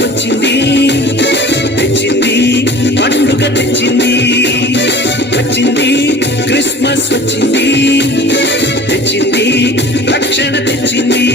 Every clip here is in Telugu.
వచ్చింది తెచ్చింది పండుగ తెచ్చింది వచ్చింది క్రిస్మస్ వచ్చింది తెచ్చింది రక్షణ తెచ్చింది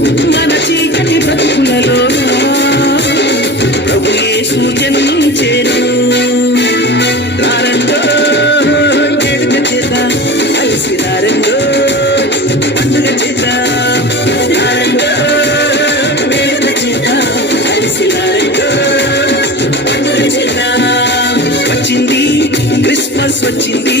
క్రిస్మస్ వచ్చింది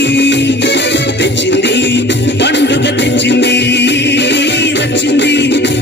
తెచ్చింది పండుగ తెచ్చింది వచ్చింది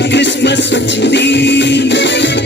క్రిస్మస్ వచ్చింది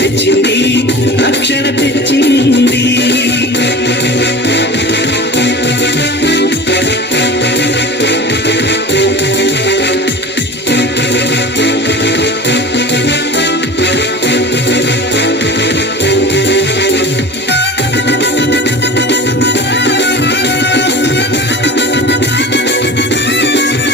తెచ్చింది రక్షణ తెచ్చింది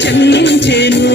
జన్మించెను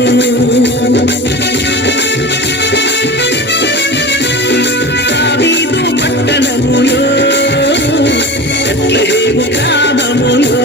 దావీదు పట్టణములో బెత్లెహేము గ్రామములో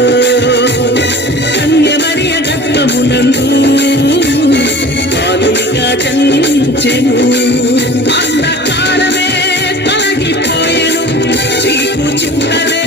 కన్య మరియ గర్భమునందు బాలునిగా జన్మించెను అంధకారమే తొలగిపోయెను చీకు చింతలే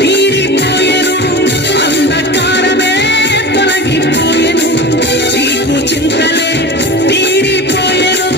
తీరిపోయెను అంధకారమే తొలగిపోయెను చింతలే తీరిపోయెను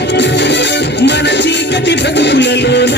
మన చీకటి బ్రతుకులలోన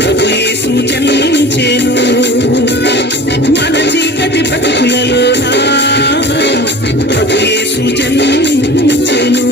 ప్రభు యేసు జన్మించెను మన చీకటి బ్రతుకులలోన ప్రభు యేసు జన్మించెను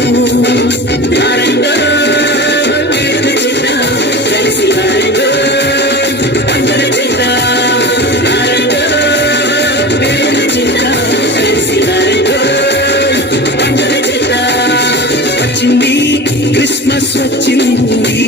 క్రిస్మస్ వచ్చింది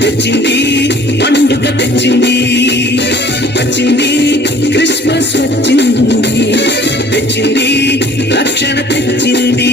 తెచ్చింది పండుగ తెచ్చింది వచ్చింది క్రిస్మస్ వచ్చింది తెచ్చింది రక్షణ తెచ్చింది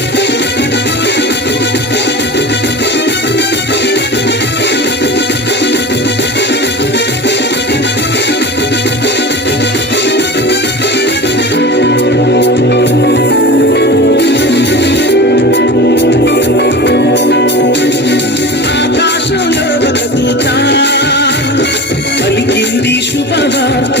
పలికింది శుభవార్త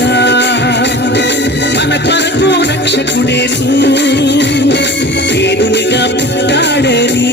మన కొరకు రక్షకుడేసు దేవునిగా పుట్టాడని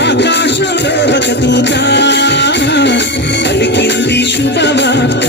ఆకాశంలో ఒక దూత పలికింది శుభవార్త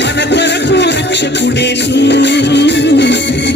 మన కొరకు రక్షకుడేసు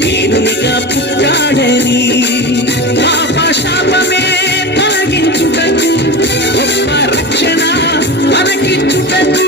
దేవునిగా పుట్టాడని శాపమే తొలగించుటకు గొప్ప రక్షణ మనకిచ్చుటకు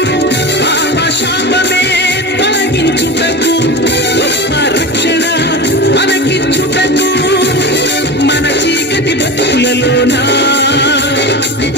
పాప శాపమే తొలగించుటకు గొప్ప రక్షణ మనకిచ్చుటకు మన చీకటి బతుకులలోన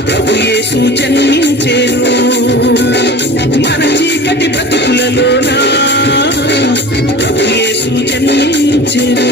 ప్రభు యేసు జన్మించెను మన చీకటి బతుకులలోన ప్రభు యేసు జన్మించెను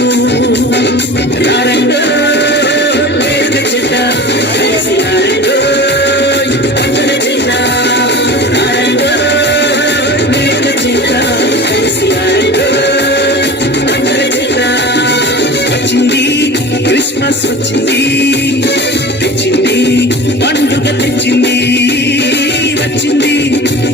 వచ్చింది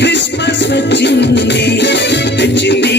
క్రిస్మస్ వచ్చింది తెచ్చింది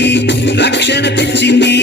రక్షణ తెచ్చింది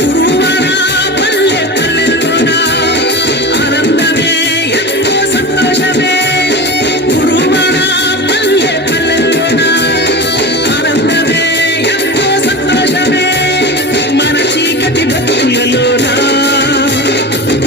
గురువార పల్లె పల్లెల్లోన ఆనందమే ఎంతో సంతోషమే గురువార పల్లె పల్లెల్లోన ఆనందమే ఎంతో సంతోషమే మన చీకటి భక్తులలోన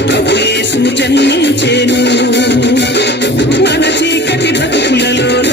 ప్రభు యేసు జన్మించెను మన చీకటి భక్తులలోన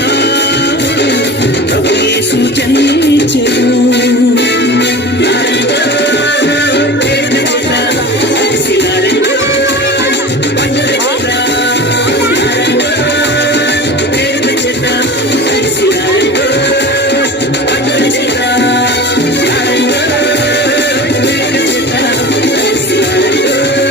ప్రభు యేసు జన్మించెను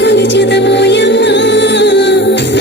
కొలిచెదమోయమ్మ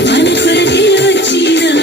మన కొరకే వచ్చిన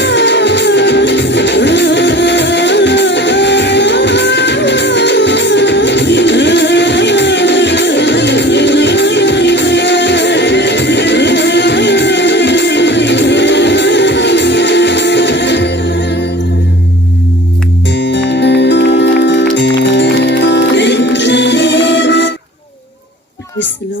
క్రీస్తులో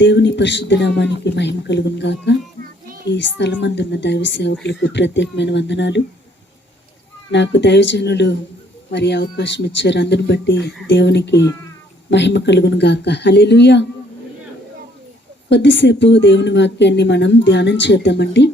దేవుని పరిశుద్ధ నామానికి మహిమ కలుగును గాక. ఈ స్థలమందున్న దైవ సేవకులకు ప్రత్యేకమైన వందనాలు. నాకు దైవజనులు మరి అవకాశం ఇచ్చారు, అందుని బట్టి దేవునికి మహిమ కలుగును గాక. హల్లెలూయా. కొద్దిసేపు దేవుని వాక్యాన్ని మనం ధ్యానం చేద్దామండి.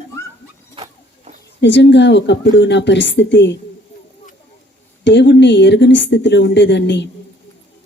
నిజంగా ఒకప్పుడు నా పరిస్థితి దేవుణ్ణి ఎరగని స్థితిలో ఉండేదాన్ని.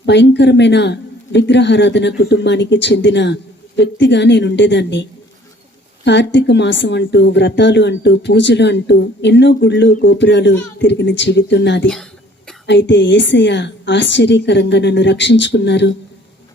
భయంకరమైన విగ్రహారాధన కుటుంబానికి చెందిన వ్యక్తిగా నేను ఉండేదాన్ని. కార్తీక మాసం అంటూ, వ్రతాలు అంటూ, పూజలు అంటూ ఎన్నో గుళ్ళు గోపురాలు తిరిగిన జీవితం నాది. అయితే యేసయ్య ఆశ్చర్యకరంగా నన్ను రక్షించుకున్నారు.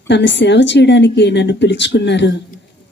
తన సేవ చేయడానికి నన్ను పిలుచుకున్నారు.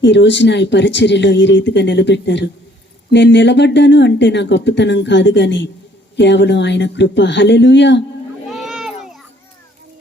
ఈ రోజున ఈ పరిచర్యలో ఈ రీతిగా నిలబెట్టారు. నేను నిలబడ్డాను అంటే నా గొప్పతనం కాదు గాని కేవలం ఆయన కృప. హల్లెలూయా.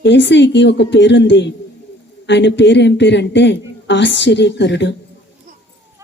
యేసయ్యకి ఒక పేరుంది. ఆయన పేరు ఏం పేరంటే ఆశ్చర్యకరుడు.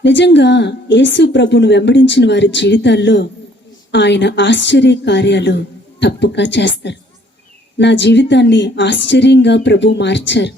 నిజంగా యేసు ప్రభువును వెంబడించిన వారి జీవితాల్లో ఆయన ఆశ్చర్య కార్యాలు తప్పక చేస్తారు. నా జీవితాన్ని ఆశ్చర్యంగా ప్రభు మార్చారు.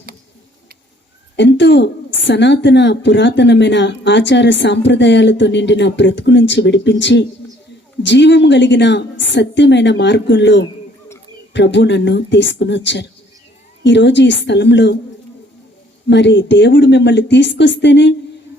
ఎంతో సనాతన పురాతనమైన ఆచార సాంప్రదాయాలతో నిండిన బ్రతుకు నుంచి విడిపించి జీవము కలిగిన సత్యమైన మార్గంలో ప్రభు నన్ను తీసుకుని వచ్చారు. ఈరోజు ఈ స్థలంలో మరి దేవుడు మిమ్మల్ని తీసుకొస్తేనే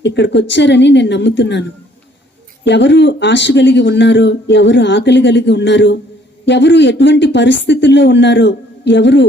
ఇక్కడికి వచ్చారని నేను నమ్ముతున్నాను. ఎవరు ఆశ కలిగి ఉన్నారో, ఎవరు ఆకలి కలిగి ఉన్నారో, ఎవరు ఎటువంటి పరిస్థితుల్లో ఉన్నారో, ఎవరు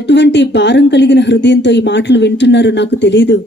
ఎటువంటి భారం కలిగిన హృదయంతో ఈ మాటలు వింటున్నారో నాకు తెలియదు.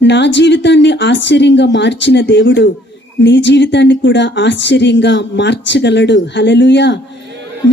నా జీవితాన్ని ఆశ్చర్యంగా మార్చిన దేవుడు నీ జీవితాన్ని కూడా ఆశ్చర్యంగా మార్చగలడు. హల్లెలూయా.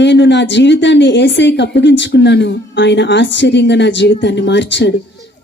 నేను నా జీవితాన్ని యేసయ్యకి అప్పగించుకున్నాను. ఆయన ఆశ్చర్యంగా నా జీవితాన్ని మార్చాడు.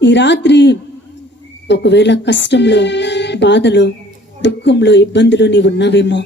ఈ రాత్రి ఒకవేళ కష్టంలో, బాధలో, దుఃఖంలో, ఇబ్బందులో నీవు ఉన్నావేమో,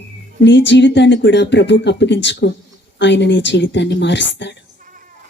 నీ జీవితాన్ని కూడా ప్రభువుకి అప్పగించుకో. ఆయన నీ జీవితాన్ని మారుస్తాడు.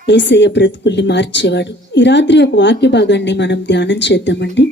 యేసయ్య బ్రతుకుల్ని మార్చేవాడు. ఈ రాత్రి ఒక వాక్య భాగాన్ని మనం ధ్యానం చేద్దామండి.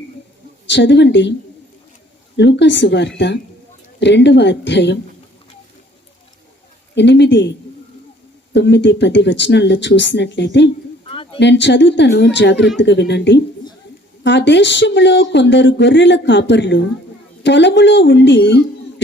చదవండి. లూకా సువార్త 2వ అధ్యాయం 8, 9, 10 వచనాల్లో చూసినట్లయితే నేను చదువుతాను, జాగ్రత్తగా వినండి. ఆ దేశంలో కొందరు గొర్రెల కాపర్లు పొలములో ఉండి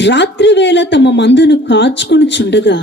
రాత్రి వేళ తమ మందను కాచుకొని చుండగా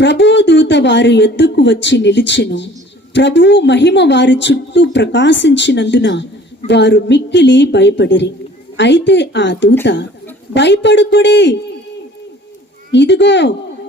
ప్రభువు దూత వారి ఎద్దుకు వచ్చి నిలిచెను. ప్రభువు మహిమ వారి చుట్టూ ప్రకాశించినందున వారు మిక్కిలి భయపడిరి. అయితే ఆ దూత, భయపడుకుడి, ఇదిగో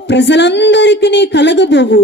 ప్రజలందరికీ కలగబోవు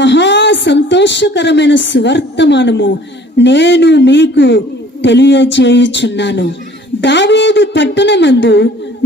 మహా సంతోషకరమైన సువర్తమానము నేను మీకు తెలియజేయుచున్నాను. దావీదు పట్టణమందు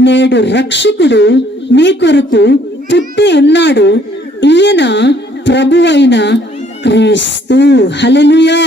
నేడు రక్షకుడు మీ కొరకు పుట్టి ఉన్నాడు. ఈయన ప్రభువైన క్రీస్తు. హల్లెలూయా.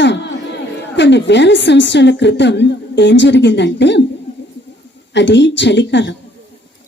కొన్ని వేల సంవత్సరాల క్రితం ఏం జరిగిందంటే, అది చలికాలం.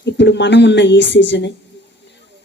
ఇప్పుడు మనం ఉన్న ఈ సీజనే.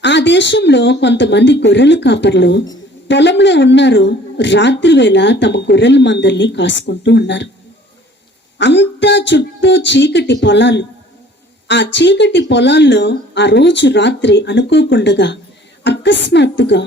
ఆ దేశంలో కొంతమంది గొర్రెల కాపర్లు పొలంలో ఉన్నారు. రాత్రి వేళ తమ గొర్రెల మందల్ని కాసుకుంటూ ఉన్నారు. అంతా చుట్టూ చీకటి పొలాలు. ఆ చీకటి పొలాల్లో ఆ రోజు రాత్రి అనుకోకుండా అకస్మాత్తుగా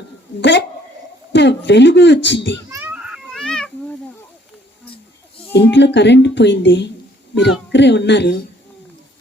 గొప్ప వెలుగు వచ్చింది. ఇంట్లో కరెంట్ పోయింది. మీరు ఒక్కరే ఉన్నారు,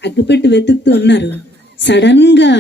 అగ్గిపెట్టి వెతుకుతూ ఉన్నారు. సడన్ గా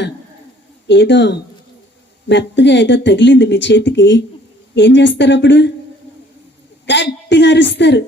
ఏదో మెత్తగా ఏదో తగిలింది మీ చేతికి. ఏం చేస్తారు అప్పుడు? గట్టిగా అరుస్తారు,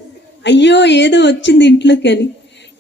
అయ్యో ఏదో వచ్చింది ఇంట్లోకి అని.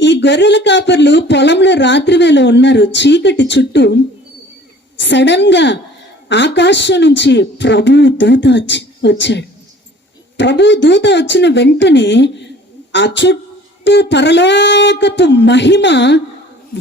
ఈ గొర్రెల కాపర్లు పొలంలో రాత్రి వేళ ఉన్నారు, చీకటి చుట్టూ. సడన్ గా ఆకాశం నుంచి ప్రభు దూత వచ్చాడు. ప్రభు దూత వచ్చిన వెంటనే ఆ చుట్టూ పరలోకపు మహిమ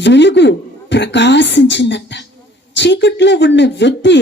వెలుగు ప్రకాశించిందంట. చీకట్లో ఉన్న వ్యక్తి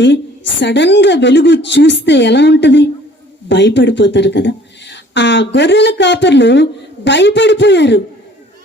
సడన్ గా వెలుగు చూస్తే ఎలా ఉంటది? భయపడిపోతారు కదా. ఆ గొర్రెల కాపర్లు భయపడిపోయారు,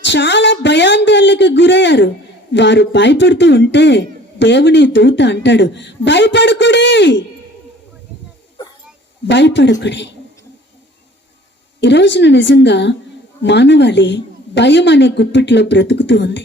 చాలా భయాందోళనకు గురయ్యారు. వారు భయపడుతూ ఉంటే దేవుని దూత అంటాడు, భయపడకుడి, భయపడకుడి. ఈ రోజున నిజంగా మానవాళి భయం అనే గుప్పిట్లో బ్రతుకుతూ ఉంది.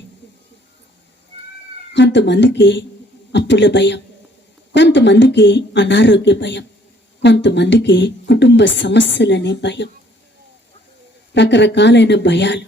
కొంతమందికి అప్పుల భయం, కొంతమందికి అనారోగ్య భయం, కొంతమందికి కుటుంబ సమస్యలనే భయం. రకరకాలైన భయాలు.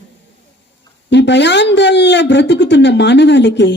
ఈ భయాందోళనలో బ్రతుకుతున్న మానవాళికి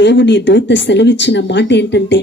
దేవుని దూత సెలవిచ్చిన మాట ఏంటంటే,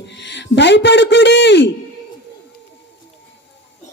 భయపడకుడి.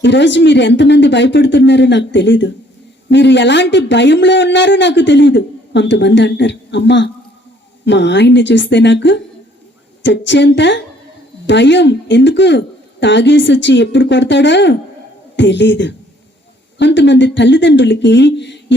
ఈరోజు మీరు ఎంతమంది భయపడుతున్నారో నాకు తెలీదు. మీరు ఎలాంటి భయంలో ఉన్నారో నాకు తెలీదు. కొంతమంది అంటారు, అమ్మా మా ఆయన్ని చూస్తే నాకు చచ్చేంత భయం. ఎందుకు? తాగేసి వచ్చి ఎప్పుడు కొడతాడో తెలీదు. కొంతమంది తల్లిదండ్రులకి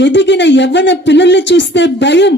ఎదిగిన యవ్వన పిల్లల్ని చూస్తే భయం.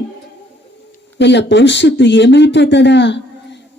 వీళ్ళ భవిష్యత్తు ఏమైపోతుందా,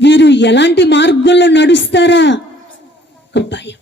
వీరు ఎలాంటి మార్గంలో నడుస్తారా, ఒక భయం.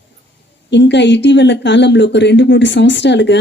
ఇంకా ఇటీవల కాలంలో ఒక 2-3 సంవత్సరాలుగా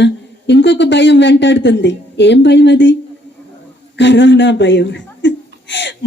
ఇంకొక భయం వెంటాడుతుంది. ఏం భయం అది? కరోనా భయం.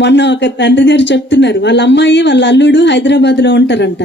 మొన్న ఒక తండ్రి గారు చెప్తున్నారు, వాళ్ళ అమ్మాయి వాళ్ళ అల్లుడు హైదరాబాద్ లో ఉంటారంట.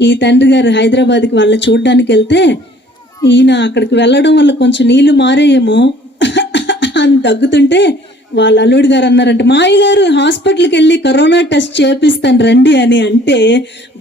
ఈ తండ్రి గారు హైదరాబాద్కి వాళ్ళ చూడడానికి వెళ్తే, ఈయన అక్కడికి వెళ్ళడం వల్ల కొంచెం నీళ్లు మారేయేమో అని తగ్గుతుంటే వాళ్ళ అల్లుడు గారు అన్నారంట, మాయ గారు హాస్పిటల్కి వెళ్ళి కరోనా టెస్ట్ చేపిస్తాను రండి అని అంటే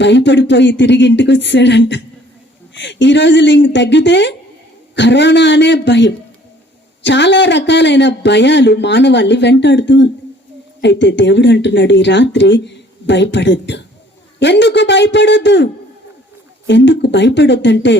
భయపడిపోయి తిరిగి ఇంటికి వచ్చాడంట. ఈ రోజులు ఇంక తగ్గితే కరోనా అనే భయం. చాలా రకాలైన భయాలు మానవాళి వెంటాడుతూ ఉంది. అయితే దేవుడు అంటున్నాడు, ఈ రాత్రి భయపడొద్దు. ఎందుకు భయపడొద్దు? ఎందుకు భయపడొద్దంటే,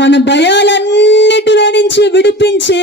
మన భయాలన్నిటిలో నుంచి విడిపించే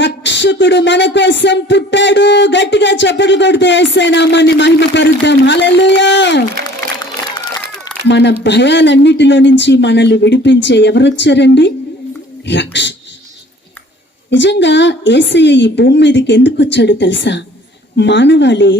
రక్షకుడు మన కోసం పుట్టాడు. గట్టిగా చప్పట్లు కొడితే యేసయ్య నామాన్ని మహిమపరుద్దాం. హల్లెలూయా. మన భయాలన్నిటిలో నుంచి మనల్ని విడిపించే ఎవరొచ్చారండి? రక్షకుడు. నిజంగా యేసయ్య ఈ భూమి మీదకి ఎందుకు వచ్చాడు తెలుసా? మానవాళి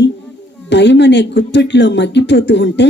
భయం అనే గుప్పెట్లో మగ్గిపోతూ ఉంటే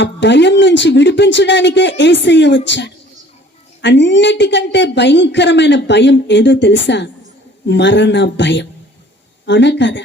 ఆ భయం నుంచి విడిపించడానికే యేసయ్య వచ్చాడు. అన్నిటికంటే భయంకరమైన భయం ఏదో తెలుసా? మరణ భయం. అవునా కాదా?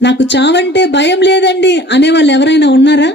నాకు చావంటే భయం లేదండి అనేవాళ్ళు ఎవరైనా ఉన్నారా?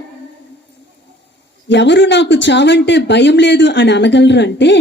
ఎవరు నాకు చావంటే భయం లేదు అని అనగలరు అంటే,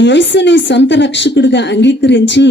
యేసుని సొంత రక్షకుడిగా అంగీకరించి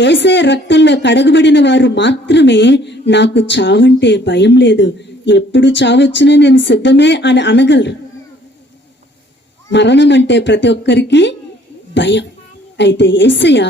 యేసయ్య రక్తంలో కడగబడిన వారు మాత్రమే నాకు చావంటే భయం లేదు, ఎప్పుడు చావొచ్చినా నేను సిద్ధమే అని అనగలరు. మరణం అంటే ప్రతి ఒక్కరికి భయం. అయితే యేసయ్య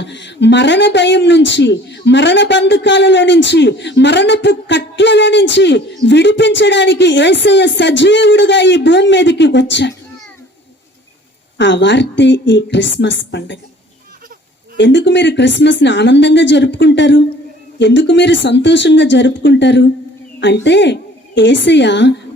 మరణ భయం నుంచి, మరణ బంధకాలలో నుంచి, మరణపు కట్లలో నుంచి విడిపించడానికి యేసయ్య సజీవుడుగా ఈ భూమి మీదకి వచ్చాడు. ఆ వార్తే ఈ క్రిస్మస్ పండుగ. ఎందుకు మీరు క్రిస్మస్ ని ఆనందంగా జరుపుకుంటారు? ఎందుకు మీరు సంతోషంగా జరుపుకుంటారు అంటే, యేసయ్య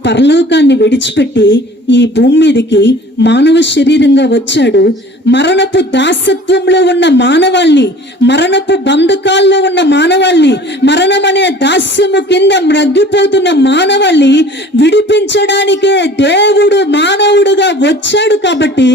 పరలోకాన్ని విడిచిపెట్టి ఈ భూమి మీదకి మానవ శరీరంగా వచ్చాడు. మరణపు దాసత్వంలో ఉన్న మానవాల్ని, మరణపు బంధకాల్లో ఉన్న మానవాల్ని, మరణం అనే దాస్యము కింద మ్రగ్గిపోతున్న మానవాల్ని విడిపించడానికే దేవుడు మానవుడుగా వచ్చాడు. కాబట్టి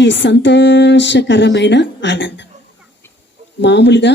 ఈ సంతోషకరమైన ఆనందం. మామూలుగా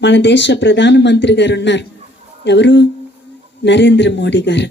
మన దేశ ప్రధానమంత్రి గారు ఉన్నారు. ఎవరు? నరేంద్ర మోడీ గారు.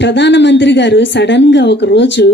ప్రధానమంత్రి గారు సడన్ గా ఒక రోజు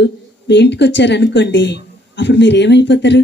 మీ ఇంటికి వచ్చారనుకోండి, అప్పుడు మీరు ఏమైపోతారు?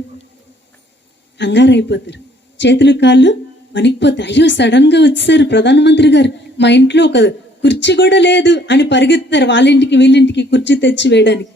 కంగారు అయిపోతారు, చేతులు కాళ్ళు వణికిపోతాయి. అయ్యో సడన్ గా వచ్చారు ప్రధానమంత్రి గారు, మా ఇంట్లో ఒక కుర్చీ కూడా లేదు అని పరిగెత్తారు వాళ్ళ ఇంటికి వీళ్ళింటికి కుర్చీ తెచ్చి వేయడానికి.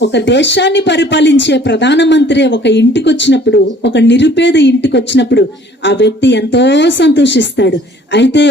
ఒక దేశాన్ని పరిపాలించే ప్రధానమంత్రి ఒక ఇంటికి వచ్చినప్పుడు, ఒక నిరుపేద ఇంటికి వచ్చినప్పుడు ఆ వ్యక్తి ఎంతో సంతోషిస్తాడు. అయితే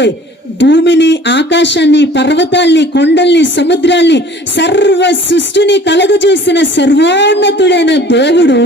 భూమిని, ఆకాశాన్ని, పర్వతాల్ని, కొండల్ని, సముద్రాల్ని, సర్వ సృష్టిని కలగజేసిన సర్వోన్నతుడైన దేవుడు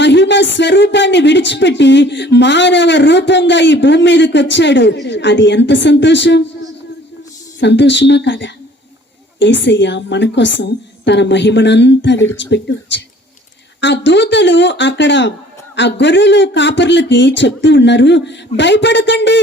మహిమ స్వరూపాన్ని విడిచిపెట్టి మానవ రూపంగా ఈ భూమి మీదకి వచ్చాడు. అది ఎంత సంతోషం! సంతోషమా కాదా? యేసయ్య మన కోసం తన మహిమనంతా విడిచిపెట్టి వచ్చాడు. ఆ దూతలు అక్కడ ఆ గొర్రెలు కాపర్లకి చెప్తూ ఉన్నారు, భయపడకండి,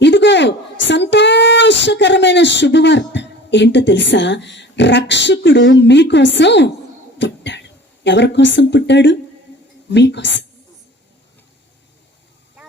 ఇదిగో సంతోషకరమైన శుభవార్త. ఏంటో తెలుసా? రక్షకుడు మీకోసం పుట్టాడు. ఎవరి కోసం పుట్టాడు? మీకోసం.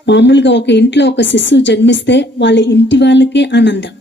మామూలుగా ఒక ఇంట్లో ఒక శిశువు జన్మిస్తే వాళ్ళ ఇంటి వాళ్ళకే ఆనందం.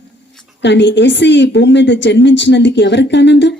కానీ యేసయ్య ఈ భూమి మీద జన్మించినందుకు ఎవరికి ఆనందం?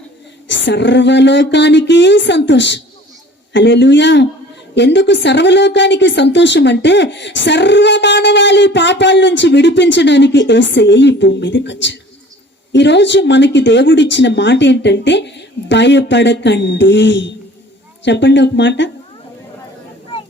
సర్వలోకానికి సంతోషం. హల్లెలూయా. ఎందుకు సర్వలోకానికి సంతోషం అంటే, సర్వమానవాళి పాపాల నుంచి విడిపించడానికి యేసయ్య ఈ భూమి మీదకి వచ్చాడు. ఈరోజు మనకి దేవుడిచ్చిన మాట ఏంటంటే, భయపడకండి. చెప్పండి ఒక మాట.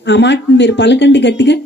ఆ మాటను మీరు పలకండి గట్టిగా.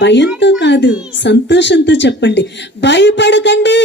భయంతో కాదు, సంతోషంతో చెప్పండి, భయపడకండి.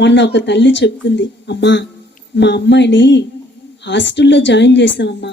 మొన్న ఒక తల్లి చెప్తుంది, అమ్మా మా అమ్మాయిని హాస్టల్లో జాయిన్ చేసామమ్మా,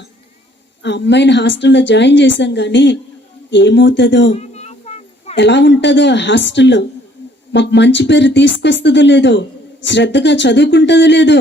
ఆ అమ్మాయిని హాస్టల్లో జాయిన్ చేసాం కానీ ఏమవుతుందో, ఎలా ఉంటుందో హాస్టల్లో, మాకు మంచి పేరు తీసుకొస్తుందో లేదో, శ్రద్ధగా చదువుకుంటుందో లేదో,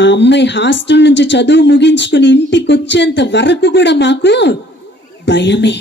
ఆ అమ్మాయి హాస్టల్ నుంచి చదువు ముగించుకుని ఇంటికి వచ్చేంత వరకు కూడా మాకు భయమే.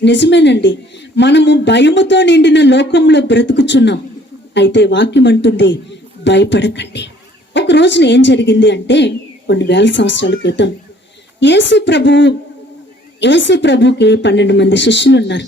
నిజమేనండి, మనము భయముతో నిండిన లోకంలో బ్రతుకుచున్నాం. అయితే వాక్యం అంటుంది భయపడకండి. ఒక రోజున ఏం జరిగింది అంటే, కొన్ని వేల సంవత్సరాల క్రితం యేసు ప్రభుకి 12 మంది శిష్యులు ఉన్నారు.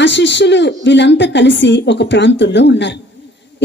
ఆ శిష్యులు వీళ్ళంతా కలిసి ఒక ప్రాంతంలో ఉన్నారు.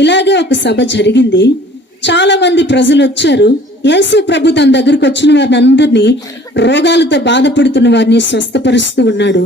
ఇలాగే ఒక సభ జరిగింది. చాలా మంది ప్రజలు వచ్చారు. యేసు ప్రభు తన దగ్గరకు వచ్చిన వారిని అందరినీ, రోగాలతో బాధపడుతున్న వారిని స్వస్థపరుస్తూ ఉన్నాడు.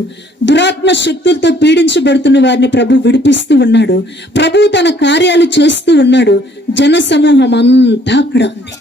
దురాత్మ శక్తులతో పీడించబడుతున్న వారిని ప్రభు విడిపిస్తూ ఉన్నాడు. ప్రభు తన కార్యాలు చేస్తూ ఉన్నాడు. జన సమూహం అంతా అక్కడ ఉంది.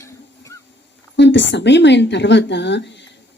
కొంత సమయం అయిన తర్వాత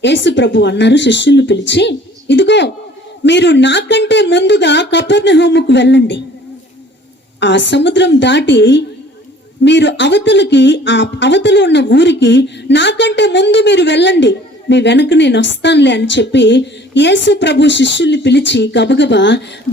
యేసు ప్రభు అన్నారు శిష్యుల్ని పిలిచి, ఇదిగో మీరు నాకంటే ముందుగా కపెర్నహూముకు వెళ్ళండి. ఆ సముద్రం దాటి మీరు అవతల ఉన్న ఊరికి నాకంటే ముందు మీరు వెళ్ళండి, మీ వెనక నేను వస్తానులే అని చెప్పి యేసు ప్రభు శిష్యుల్ని పిలిచి గబగబా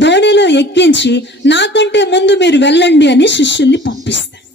దోణిలో ఎక్కించి నాకంటే ముందు మీరు వెళ్ళండి అని శిష్యుల్ని పంపిస్తాడు.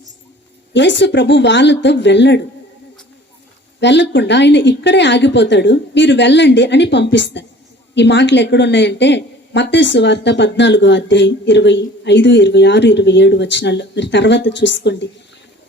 యేసు ప్రభు వాళ్ళతో వెళ్ళకుండా ఆయన ఇక్కడే ఆగిపోతాడు. మీరు వెళ్ళండి అని పంపిస్తాడు. ఈ మాటలు ఎక్కడున్నాయంటే మత్తయి సువార్త 14వ అధ్యాయం 25, 26, 27 వచనాల్లో మీరు తర్వాత చూసుకోండి.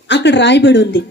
అక్కడ రాయబడి ఉంది,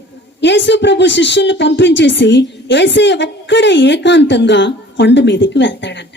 యేసు ప్రభు శిష్యుల్ని పంపించేసి యేసయ్య ఒక్కడే ఏకాంతంగా కొండ మీదకి వెళ్తాడంట.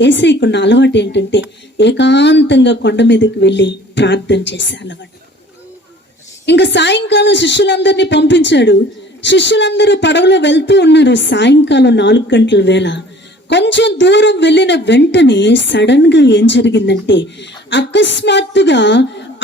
యేసయ్యకున్న అలవాటు ఏంటంటే ఏకాంతంగా కొండ మీదకి వెళ్ళి ప్రార్థన చేసే అలవాటు. ఇంకా సాయంకాలం శిష్యులందరినీ పంపించాడు. శిష్యులందరూ పడవలో వెళ్తూ ఉన్నారు. సాయంకాలం 4 గంటల వేళ. కొంచెం దూరం వెళ్ళిన వెంటనే సడన్ గా ఏం జరిగిందంటే, అకస్మాత్తుగా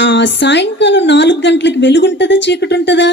ఆ సాయంకాలం 4 గంటలకు వెలుగుంటదా చీకటి ఉంటదా?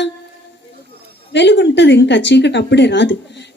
వెలుగుంటది, ఇంకా చీకటి అప్పుడే రాదు.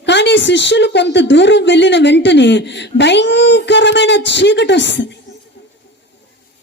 కానీ శిష్యులు కొంత దూరం వెళ్ళిన వెంటనే భయంకరమైన చీకటి వస్తుంది.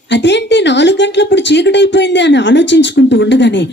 అదేంటి 4 గంటలప్పుడు చీకటి అయిపోయింది అని ఆలోచించుకుంటూ ఉండగానే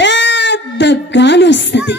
పెద్ద గాలి వస్తుంది.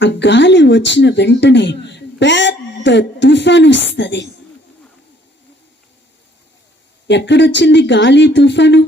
ఆ గాలి వచ్చిన వెంటనే పెద్ద తుఫాను వస్తుంది. ఎక్కడొచ్చింది గాలి తుఫాను?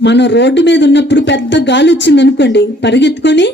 మనం రోడ్డు మీద ఉన్నప్పుడు పెద్ద గాలి వచ్చింది అనుకోండి, పరిగెత్తుకొని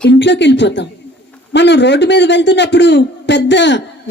ఇంట్లోకి వెళ్ళిపోతాం. మనం రోడ్డు మీద వెళ్తున్నప్పుడు పెద్ద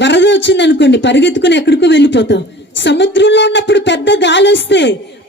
వరద వచ్చింది అనుకోండి, పరిగెత్తుకొని ఎక్కడికో వెళ్ళిపోతాం. సముద్రంలో ఉన్నప్పుడు పెద్ద గాలి వస్తే,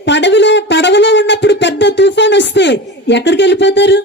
పడవలో ఉన్నప్పుడు పెద్ద తుఫాను వస్తే ఎక్కడికి వెళ్ళిపోతారు?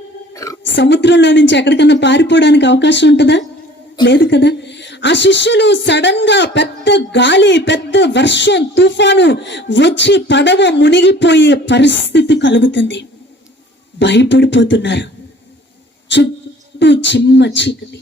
సముద్రంలో నుంచి ఎక్కడికన్నా పారిపోవడానికి అవకాశం ఉంటుందా? లేదు కదా. ఆ శిష్యులు సడన్ గా పెద్ద గాలి, పెద్ద వర్షం, తుఫాను వచ్చి పడవ మునిగిపోయే పరిస్థితి కలుగుతుంది. భయపడిపోతున్నారు. చుట్టూ చిమ్మ చీకటి.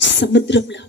సముద్రంలో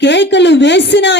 కేకలు వేసినా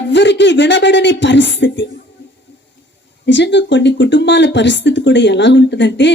ఎవ్వరికి వినబడని పరిస్థితి. నిజంగా కొన్ని కుటుంబాల పరిస్థితి కూడా ఎలా ఉంటుందంటే,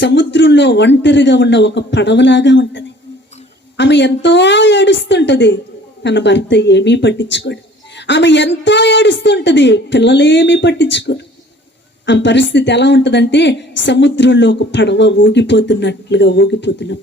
సముద్రంలో ఒంటరిగా ఉన్న ఒక పడవలాగా ఉంటది. ఆమె ఎంతో ఏడుస్తుంటది, తన భర్త ఏమీ పట్టించుకోడు. ఆమె ఎంతో ఏడుస్తుంటది, పిల్లలేమీ పట్టించుకోరు. ఆ పరిస్థితి ఎలా ఉంటదంటే, సముద్రంలో ఒక పడవ ఊగిపోతున్న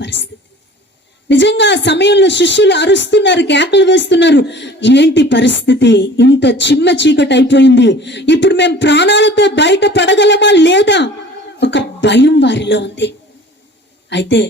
పరిస్థితి. నిజంగా ఆ సమయంలో శిష్యులు అరుస్తున్నారు, కేకలు వేస్తున్నారు. ఏంటి పరిస్థితి? ఇంత చిమ్మ చీకటి అయిపోయింది, ఇప్పుడు మేము ప్రాణాలతో బయట పడగలమా లేదా? ఒక భయం వారిలో ఉంది. అయితే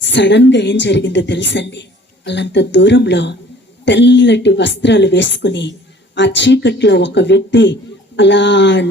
సడన్ గా ఏం జరిగిందో తెలుసండి. వాళ్ళంత దూరంలో తెల్లటి వస్త్రాలు వేసుకుని ఆ చీకట్లో ఒక వ్యక్తి అలా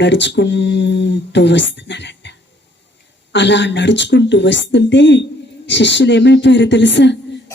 నడుచుకుంటూ వస్తున్నారంట. అలా నడుచుకుంటూ వస్తుంటే శిష్యులు ఏమైపోయారో తెలుసా?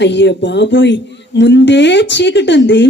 అయ్యో బాబోయ్, ముందే చీకటి ఉంది,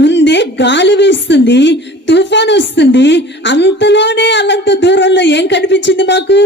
ముందే గాలి వేస్తుంది, తుఫాను వస్తుంది, అంతలోనే అల్లంత దూరంలో ఏం కనిపించింది మాకు?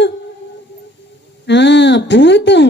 భూతం.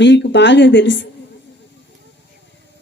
మీకు బాగా తెలుసు,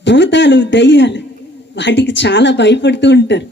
భూతాలు, దయ్యాలు, వాటికి చాలా భయపడుతూ ఉంటారు.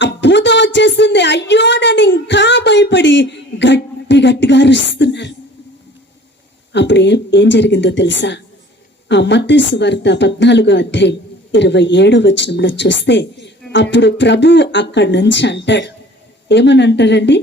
ఆ భూతం వచ్చేస్తుంది, అయ్యో నన్ను ఇంకా భయపడి గట్టిగా అరుస్తున్నారు. అప్పుడు ఏం జరిగిందో తెలుసా? ఆ మత్తయి సువార్త 14వ అధ్యాయం 27వ వచనంలో చూస్తే అప్పుడు ప్రభు అక్కడి నుంచి అంటాడు, ఏమని అంటాడండి?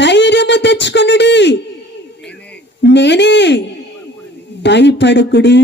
ధైర్యము తెచ్చుకొనుడి, నేనే, భయపడకుడి.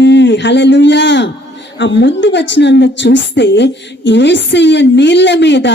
హల్లెలూయా. ఆ ముందు వచనాల్లో చూస్తే యేసయ్య నీళ్ల మీద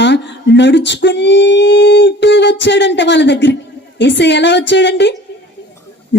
నడుచుకుంటూ వచ్చాడంట వాళ్ళ దగ్గరికి. యేసయ్య ఎలా వచ్చాడండి?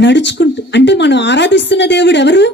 నడుచుకుంటూ. అంటే మనం ఆరాధిస్తున్న దేవుడు ఎవరు?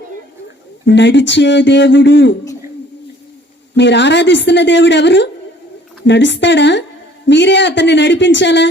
నడిచే దేవుడు. మీరు ఆరాధిస్తున్న దేవుడు ఎవరు? నడుస్తాడా? మీరే అతన్ని నడిపించాలా?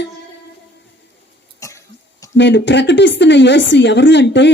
నేను ప్రకటిస్తున్న యేసు ఎవరు అంటే,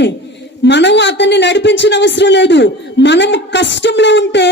మనం అతన్ని నడిపించిన అవసరం లేదు. మనం కష్టంలో ఉంటే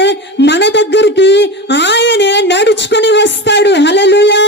మన దగ్గరికి ఆయనే నడుచుకుని వస్తాడు. హల్లెలూయా.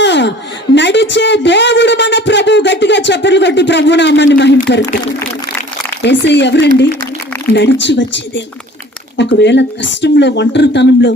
నడిచే దేవుడు మన ప్రభు. గట్టిగా చప్పట్లు కొట్టి ప్రభు నామాన్ని మహింపరుతాడు. యేసయ్య ఎవరండి? నడిచి వచ్చే దేవుడు. ఒకవేళ కష్టంలో, ఒంటరితనంలో,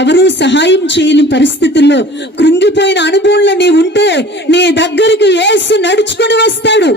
ఎవరూ సహాయం చేయని పరిస్థితుల్లో, కృంగిపోయిన అనుభవంలో నీ ఉంటే నీ దగ్గరికి యేసు నడుచుకొని వస్తాడు.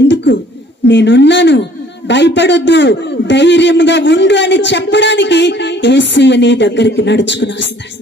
ఎందుకు? నేనున్నాను, భయపడొద్దు, ధైర్యంగా ఉండు అని చెప్పడానికి యేసయ్య నీ దగ్గరికి నడుచుకుని వస్తాడు.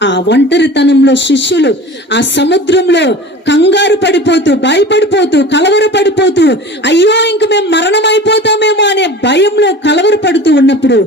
ఆ ఒంటరితనంలో శిష్యులు ఆ సముద్రంలో కంగారు పడిపోతూ, భయపడిపోతూ, కలవరపడిపోతూ, అయ్యో ఇంక మేము మరణం అయిపోతామేమో అనే భయంలో కలవరపడుతూ ఉన్నప్పుడు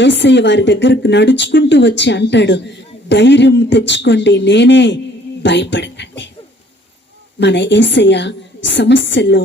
యేసయ్య వారి దగ్గరకు నడుచుకుంటూ వచ్చి అంటాడు, ధైర్యం తెచ్చుకోండి, నేనే, భయపడకండి. మన యేసయ్య సమస్యల్లో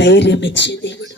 ధైర్యం ఇచ్చే దేవుడు.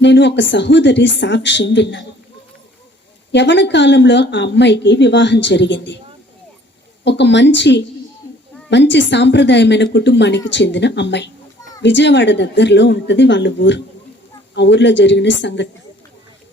నేను ఒక సహోదరి సాక్ష్యం విన్నాను. యవ్వన కాలంలో ఆ అమ్మాయికి వివాహం జరిగింది. ఒక మంచి సాంప్రదాయమైన కుటుంబానికి చెందిన అమ్మాయి. విజయవాడ దగ్గరలో ఉంటది వాళ్ళ ఊరు. ఆ ఊర్లో జరిగిన సంఘటన.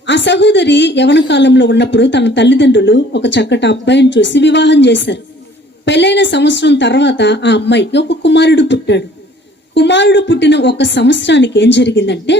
ఆ సహోదరి యవ్వన కాలంలో ఉన్నప్పుడు తన తల్లిదండ్రులు ఒక చక్కటి అబ్బాయిని చూసి వివాహం చేశారు. పెళ్ళైన సంవత్సరం తర్వాత ఆ అమ్మాయికి ఒక కుమారుడు పుట్టాడు. కుమారుడు పుట్టిన 1 సంవత్సరానికి ఏం జరిగిందంటే,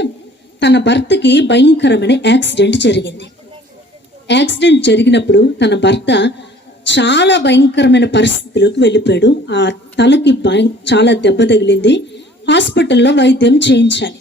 తన భర్తకి భయంకరమైన యాక్సిడెంట్ జరిగింది. యాక్సిడెంట్ జరిగినప్పుడు తన భర్త చాలా భయంకరమైన పరిస్థితిలోకి వెళ్ళిపోయాడు. ఆ తలకి చాలా దెబ్బ తగిలింది. హాస్పిటల్లో వైద్యం చేయించాలి.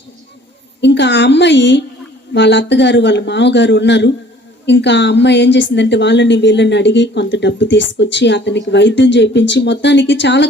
ఇంకా ఆ అమ్మాయి, వాళ్ళ అత్తగారు, వాళ్ళ మామగారు ఉన్నారు. ఇంకా ఆ అమ్మాయి ఏం చేసిందంటే, వాళ్ళని వీళ్ళని అడిగి కొంత డబ్బు తీసుకొచ్చి అతనికి వైద్యం చేయించి మొత్తానికి చాలా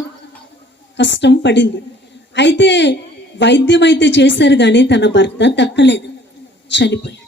కష్టం పడింది. అయితే వైద్యం అయితే చేశారు కానీ తన భర్త దక్కలేదు, చనిపోయాడు.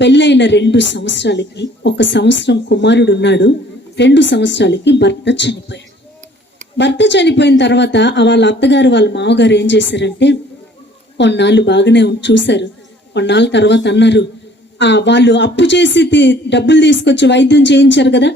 పెళ్ళైన 2 సంవత్సరాలకి, 1 సంవత్సరం కుమారుడు ఉన్నాడు, 2 సంవత్సరాలకి భర్త చనిపోయాడు. భర్త చనిపోయిన తర్వాత వాళ్ళ అత్తగారు, వాళ్ళ మామగారు ఏం చేశారంటే, కొన్నాళ్ళు బాగానే చూశారు. కొన్నాళ్ళ తర్వాత అన్నారు, వాళ్ళు అప్పు చేసి డబ్బులు తీసుకొచ్చి వైద్యం చేయించారు కదా,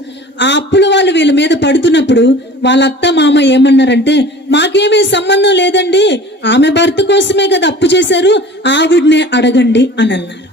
ఆ అప్పుల వాళ్ళు వీళ్ళ మీద పడుతున్నప్పుడు వాళ్ళ అత్త మామ ఏమన్నారంటే, మాకేమీ సంబంధం లేదండి, ఆమె భర్త కోసమే కదా అప్పు చేశారు, ఆవిడనే అడగండి అని అన్నారు.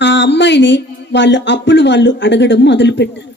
ఆ అమ్మాయిని వాళ్ళు అడగడం మొదలు పెట్టారు.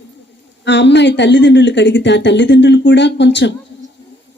ఆ అమ్మాయి తల్లిదండ్రులకు అడిగితే ఆ తల్లిదండ్రులు కూడా కొంచెం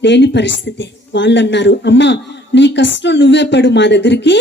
లేని పరిస్థితి. వాళ్ళు అన్నారు, అమ్మా నీ కష్టం నువ్వే పడు, మా దగ్గరికి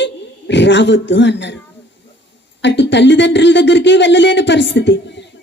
రావద్దు అన్నారు. అటు తల్లిదండ్రుల దగ్గరికి వెళ్ళలేని పరిస్థితి,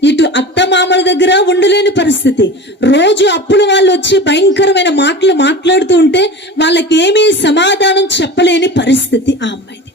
ఇటు అత్త మామల దగ్గర ఉండలేని పరిస్థితి. రోజు అప్పులు వాళ్ళు వచ్చి భయంకరమైన మాటలు మాట్లాడుతూ ఉంటే వాళ్ళకి ఏమీ సమాధానం చెప్పలేని పరిస్థితి ఆ అమ్మాయిది.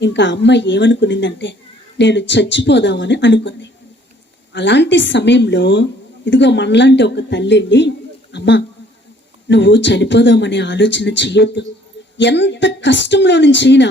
ఇంకా ఆ అమ్మాయి ఏమనుకునిందంటే, నేను చచ్చిపోదామని అనుకుంది. అలాంటి సమయంలో ఇదిగో మనలాంటి ఒక తల్లి వెళ్ళి, అమ్మా నువ్వు చనిపోదామనే ఆలోచన చెయ్యొద్దు, ఎంత కష్టంలో నుంచైనా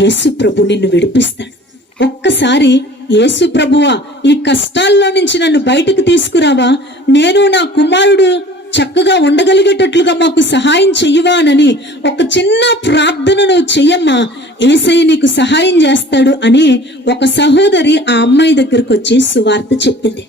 యేసు ప్రభు నిన్ను విడిపిస్తాడు. ఒక్కసారి యేసు ప్రభువా, ఈ కష్టాల్లో నుంచి నన్ను బయటకు తీసుకురావా, నేను నా కుమారుడు చక్కగా ఉండగలిగేటట్లుగా మాకు సహాయం చెయ్యవా అని ఒక చిన్న ప్రార్థన నువ్వు చెయ్యమ్మా, యేసయ్య నీకు సహాయం చేస్తాడు అని ఒక సహోదరి ఆ అమ్మాయి దగ్గరకు వచ్చి సువార్త చెప్పింది.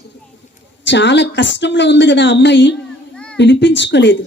చాలా కష్టంలో ఉంది కదా ఆ అమ్మాయి, వినిపించుకోలేదు,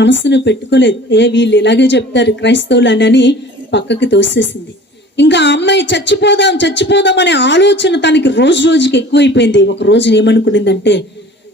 మనసును పెట్టుకోలేదు. వీళ్ళు ఇలాగే చెప్తారు క్రైస్తవులు అని పక్కకి తోసేసింది. ఇంకా ఆ అమ్మాయి చచ్చిపోదాం అనే ఆలోచన తనకి రోజు రోజుకి ఎక్కువైపోయింది. ఒక రోజు ఏమనుకునిందంటే,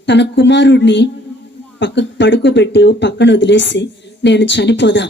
తన కుమారుడిని పక్కకు పడుకోబెట్టి పక్కన వదిలేసి నేను చనిపోదాం.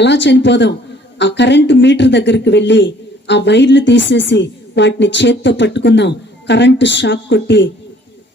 ఎలా చనిపోదాం? ఆ కరెంటు మీటర్ దగ్గరికి వెళ్ళి ఆ వైర్లు తీసేసి వాటిని చేత్తో పట్టుకుందాం, కరెంటు షాక్ కొట్టి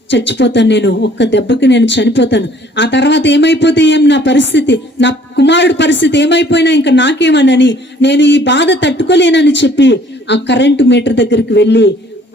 చచ్చిపోతాను, నేను ఒక్క దెబ్బకి నేను చనిపోతాను, ఆ తర్వాత ఏమైపోతే ఏం నా పరిస్థితి, నా కుమారుడు పరిస్థితి ఏమైపోయినా ఇంకా నాకేమనని, నేను ఈ బాధ తట్టుకోలేనని చెప్పి ఆ కరెంటు మీటర్ దగ్గరికి వెళ్ళి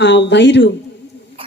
ఆ వైరు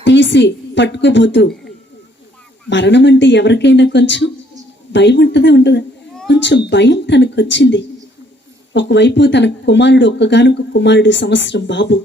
తీసి పట్టుకోబోతూ, మరణం అంటే ఎవరికైనా కొంచెం భయం ఉంటుందా? కొంచెం భయం తనకు వచ్చింది. ఒకవైపు తన కుమారుడు, ఒక్కగానొక్క కుమారుడు, సంవత్సరం బాబు,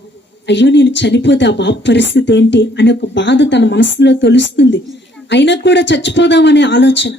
అయ్యో నేను చనిపోతే ఆ బాబు పరిస్థితి ఏంటి అనే ఒక బాధ తన మనసులో తొలుస్తుంది. అయినా కూడా చచ్చిపోదామనే ఆలోచన.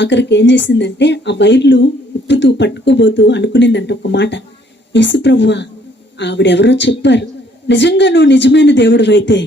ఆఖరికి ఏం చేసిందంటే ఆ వైర్లు ఉప్పుతూ పట్టుకోబోతూ అనుకునిందంట ఒక మాట, యేసు ప్రభువా, ఆవిడెవరో చెప్పారు, నిజంగా నువ్వు నిజమైన దేవుడు అయితే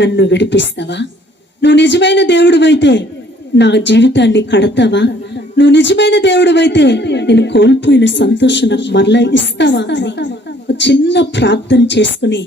నన్ను విడిపిస్తావా? నువ్వు నిజమైన దేవుడు అయితే నా జీవితాన్ని కడతావా? నువ్వు నిజమైన దేవుడు అయితే నేను కోల్పోయిన సంతోషం నాకు మరలా ఇస్తావా అని ఒక చిన్న ప్రార్థన చేసుకుని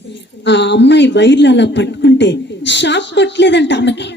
ఆ అమ్మాయి వైర్లు అలా పట్టుకుంటే షాక్ కొట్టలేదంట. ఆమెకి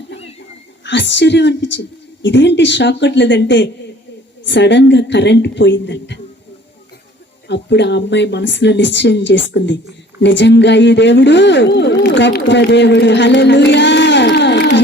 ఆశ్చర్యం అనిపించింది, ఇదేంటి షాక్ కొట్టలేదంటే సడన్ గా కరెంట్ పోయిందంట. అప్పుడు ఆ అమ్మాయి మనసులో నిశ్చయం చేసుకుంది, నిజంగా ఈ దేవుడు గొప్ప దేవుడు. హల్లెలూయా.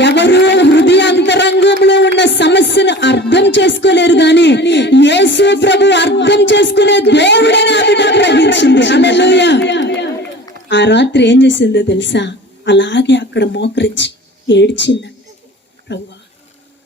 ఎవరు హృదయాంతరంగంలో ఉన్న సమస్యను అర్థం చేసుకోలేరు గాని యేసు ప్రభు అర్థం చేసుకునే దేవుడని ఆవిడ గ్రహించింది. హల్లెలూయా. ఆ రాత్రి ఏం చేసిందో తెలుసా? అలాగే అక్కడ మోకరించి ఏడ్చిందంట, ప్రభువా,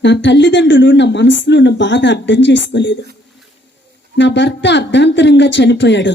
నా తల్లిదండ్రులు నా మనసులో ఉన్న బాధ అర్థం చేసుకోలేదు, నా భర్త అర్ధాంతరంగా చనిపోయాడు,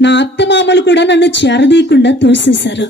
నా అత్తమామలు కూడా నన్ను చేరదీయకుండా తోసేశారు,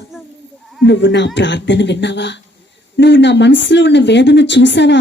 నువ్వు నా ప్రార్థన విన్నావా? నువ్వు నా మనసులో ఉన్న వేదన చూసావా?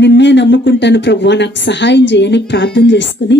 నిన్నే నమ్ముకుంటాను ప్రభువా, నాకు సహాయం చేయని ప్రార్థన చేసుకుని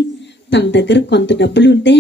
తన దగ్గర కొంత డబ్బులు ఉంటే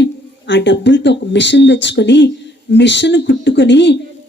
ఆ డబ్బులతో ఒక మిషన్ తెచ్చుకొని మిషన్ కుట్టుకొని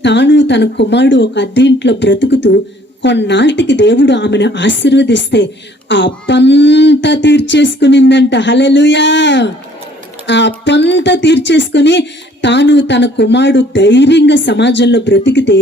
తాను తన కుమారుడు ఒక అద్దె ఇంట్లో బ్రతుకుతూ కొన్నాళ్ళకి దేవుడు ఆమెను ఆశీర్వదిస్తే ఆ అప్పంతా తీర్చేసుకునిందంట. హల్లెలూయా. ఆ అప్పంతా తీర్చేసుకుని తాను తన కుమారుడు ధైర్యంగా సమాజంలో బ్రతికితే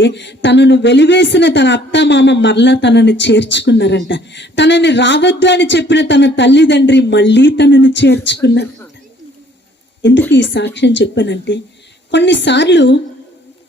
తనను వెలివేసిన తన అత్త మామ మరలా తనని చేర్చుకున్నారంట. తనని రావద్దు అని చెప్పిన తన తల్లిదండ్రి మళ్ళీ తనను చేర్చుకున్నారంట. ఎందుకు ఈ సాక్ష్యం చెప్పానంటే, కొన్నిసార్లు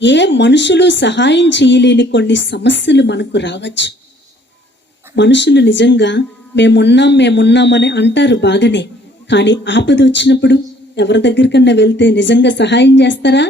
ఏ మనుషులు సహాయం చేయలేని కొన్ని సమస్యలు మనకు రావచ్చు. మనుషులు నిజంగా మేమున్నామని అంటారు బాగానే, కానీ ఆపద వచ్చినప్పుడు ఎవరి దగ్గరికన్నా వెళ్తే నిజంగా సహాయం చేస్తారా?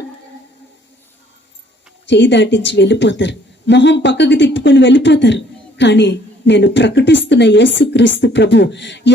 చేయి దాటించి వెళ్ళిపోతారు, మొహం పక్కకు తిప్పుకొని వెళ్ళిపోతారు. కానీ నేను ప్రకటిస్తున్న యేసుక్రీస్తు ప్రభు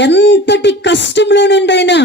ఎంతటి కష్టంలో నుండైనా,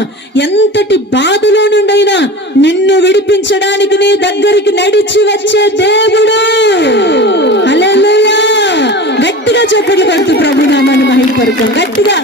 ఎంతటి బాధలో నుండైనా నిన్ను విడిపించడానికి నీ దగ్గరికి నడిచి వచ్చే దేవుడు. హల్లెలూయా. గట్టిగా చెప్పండి, పడుతూ ప్రభు నామాన్ని మహిమపరుద్దాం. గట్టిగా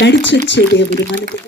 నడిచి వచ్చే దేవుడు మనది.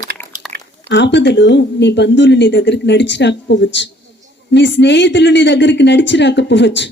ఆపదలో నీ బంధువులు నీ దగ్గరికి నడిచి రాకపోవచ్చు, నీ స్నేహితులు నీ దగ్గరికి నడిచి రాకపోవచ్చు.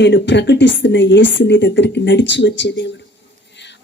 నేను ప్రకటిస్తున్న యేసు నీ దగ్గరికి నడిచి వచ్చే దేవుడు.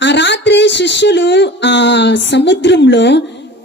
ఆ రాత్రి శిష్యులు ఆ సముద్రంలో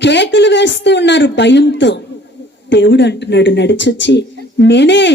కేకలు వేస్తూ ఉన్నారు భయంతో. దేవుడు అంటున్నాడు, నడిచొచ్చి నేనే,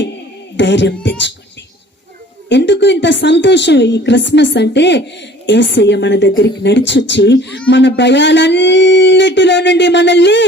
ధైర్యం తెచ్చుకోండి. ఎందుకు ఇంత సంతోషం ఈ క్రిస్మస్ అంటే, యేసయ్య మన దగ్గరికి నడిచొచ్చి మన భయాలన్నిటిలో నుండి మనల్ని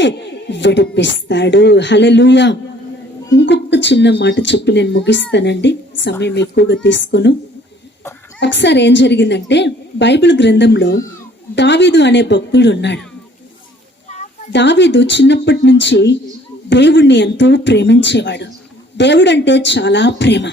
విడిపిస్తాడు. హల్లెలూయా. ఇంకొక చిన్న మాట చెప్పి నేను ముగిస్తానండి, సమయం ఎక్కువగా తీసుకోను. ఒకసారి ఏం జరిగిందంటే, బైబిల్ గ్రంథంలో దావీదు అనే భక్తుడు ఉన్నాడు. దావీదు చిన్నప్పటి నుంచి దేవుణ్ణి ఎంతో ప్రేమించేవాడు. దేవుడు అంటే చాలా ప్రేమ.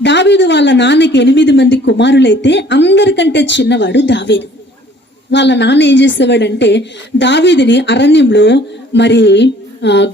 దావీదు వాళ్ళ నాన్నకి 8 మంది కుమారులైతే అందరికంటే చిన్నవాడు దావీదు. వాళ్ళ నాన్న ఏం చేసేవాడంటే, దావీదుని అరణ్యంలో మరి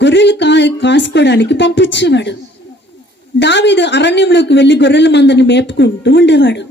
గొర్రెలు కాసుకోవడానికి పంపించేవాడు. దావీదు అరణ్యంలోకి వెళ్లి గొర్రెల మందని మేపుకుంటూ ఉండేవాడు.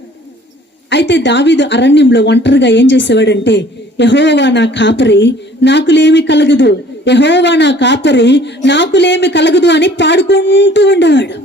అయితే దావీదు అరణ్యంలో ఒంటరిగా ఏం చేసేవాడంటే, యెహోవా నా కాపరి నాకులేమి కలగదు, యెహోవా నా కాపరి నాకులేమి కలగదు అని పాడుకుంటూ ఉండేవాడు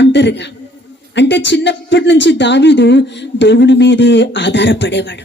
ఒంటరిగా. అంటే చిన్నప్పటి నుంచి దావీదు దేవుని మీదే ఆధారపడేవాడు.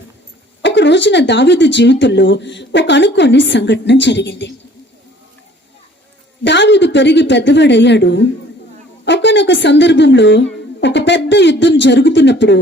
ఒక రోజున దావీదు జీవితంలో ఒక అనుకోని సంఘటన జరిగింది. దావీదు పెరిగి పెద్దవాడయ్యాడు. ఒకనొక సందర్భంలో ఒక పెద్ద యుద్ధం జరుగుతున్నప్పుడు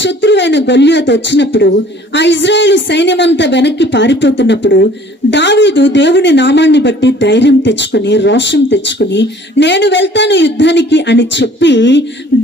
శత్రువైన గొల్లియాతు వచ్చినప్పుడు ఆ ఇజ్రాయేలు సైన్యమంతా వెనక్కి పారిపోతున్నప్పుడు దావీదు దేవుని నామాన్ని బట్టి ధైర్యం తెచ్చుకుని రోషం తెచ్చుకుని నేను వెళ్తాను యుద్ధానికి అని చెప్పి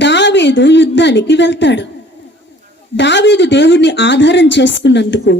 దావీదు యుద్ధానికి వెళ్తాడు. దావీదు దేవుడిని ఆధారం చేసుకున్నందుకు,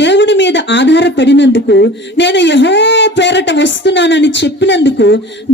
దేవుడి మీద ఆధారపడినందుకు, నేను యెహోవా పేరట వస్తున్నానని చెప్పినందుకు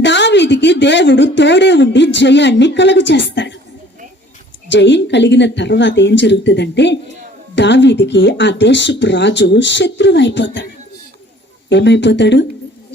దావీదుకి దేవుడు తోడే ఉండి జయాన్ని కలుగజేస్తాడు. జయం కలిగిన తర్వాత ఏం జరుగుతుందంటే దావీదుకి ఆ దేశపు రాజు శత్రువు అయిపోతాడు. ఏమైపోతాడు?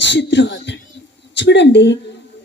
శత్రువు అవుతాడు. చూడండి,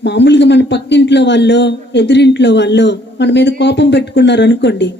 మామూలుగా మన పక్కింట్లో వాళ్ళు, ఎదురింట్లో వాళ్ళు మన మీద కోపం పెట్టుకున్నారు అనుకోండి,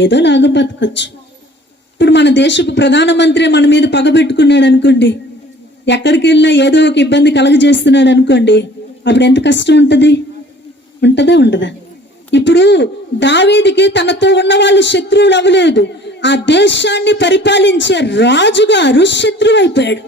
ఏదో లాగా బతకచ్చు. ఇప్పుడు మన దేశపు ప్రధానమంత్రి మన మీద పగ పెట్టుకున్నాడు అనుకోండి, ఎక్కడికి వెళ్ళినా ఏదో ఒక ఇబ్బంది కలగజేస్తున్నాడు అనుకోండి, అప్పుడు ఎంత కష్టం ఉంటది? ఉంటదా ఉండదా? ఇప్పుడు దావీదుకి తనతో ఉన్న వాళ్ళు శత్రువులు అవ్వలేదు, ఆ దేశాన్ని పరిపాలించే రాజుగారు శత్రువు అయిపోయాడు.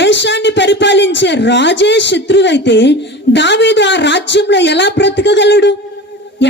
దేశాన్ని పరిపాలించే రాజే శత్రువు అయితే దావీదు ఆ రాజ్యంలో ఎలా బ్రతకగలడు?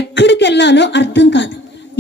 ఎక్కడికి వెళ్ళాలో అర్థం కాదు.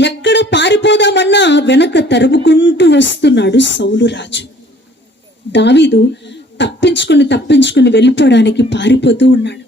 ఎక్కడ పారిపోదామన్నా వెనక తరుముకుంటూ వస్తున్నాడు సౌలు రాజు. దావీదు తప్పించుకుని వెళ్ళిపోవడానికి పారిపోతూ ఉన్నాడు.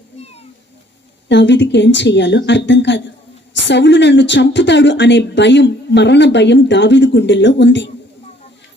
దావీదుకి ఏం చెయ్యాలో అర్థం కాదు. సౌలు నన్ను చంపుతాడు అనే భయం, మరణ భయం దావీదు గుండెల్లో ఉంది.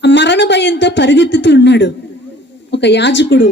ఆ మరణ భయంతో పరిగెత్తుతూ ఉన్నాడు. ఒక యాజకుడు,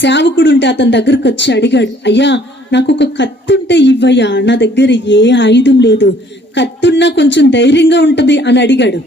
సేవకుడు ఉంటే అతని దగ్గరకు వచ్చి అడిగాడు, అయ్యా నాకు ఒక కత్తి ఉంటే ఇవ్వయ్యా, నా దగ్గర ఏ ఆయుధం లేదు, కత్తున్నా కొంచెం ధైర్యంగా ఉంటది అని అడిగాడు.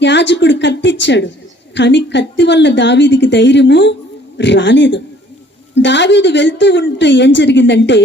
యాజకుడు కత్తి ఇచ్చాడు, కానీ కత్తి వల్ల దావీదుకి ధైర్యము రాలేదు. దావీదు వెళ్తూ ఉంటే ఏం జరిగిందంటే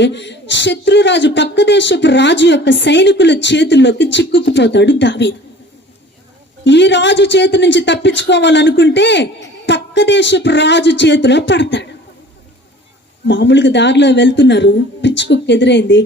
శత్రురాజు, పక్క దేశపు రాజు యొక్క సైనికుల చేతుల్లోకి చిక్కుకుపోతాడు దావీదు. ఈ రాజు చేతి నుంచి తప్పించుకోవాలనుకుంటే పక్క దేశపు రాజు చేతిలో పడతాడు. మామూలుగా దారిలో వెళ్తున్నారు, పిచ్చుకుక్క ఎదురైంది.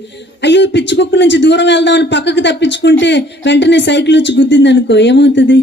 అయ్యో పిచ్చుకుక్క నుంచి దూరం వెళ్దామని పక్కకు తప్పించుకుంటే వెంటనే సైకిల్ వచ్చి గుద్దింది అనుకో, ఏమవుతుంది?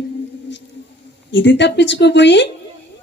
ఇది తప్పించుకోపోయి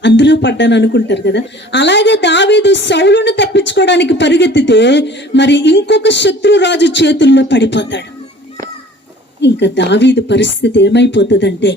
అందులో పడ్డాను అనుకుంటారు కదా. అలాగే దావీదు సౌలును తప్పించుకోవడానికి పరిగెత్తితే మరి ఇంకొక శత్రురాజు చేతుల్లో పడిపోతాడు. ఇంకా దావీదు పరిస్థితి ఏమైపోతుందంటే,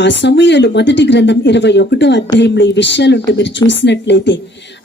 ఆ సమూయేలు మొదటి గ్రంథం 21వ అధ్యాయంలో ఈ విషయాలు ఉంటే మీరు చూసినట్లయితే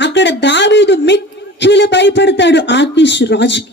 అక్కడ దావీదు మిక్కిలి భయపడతాడు ఆకీషు రాజుకి.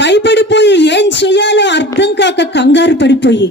భయపడిపోయి ఏం చేయాలో అర్థం కాక కంగారు పడిపోయి,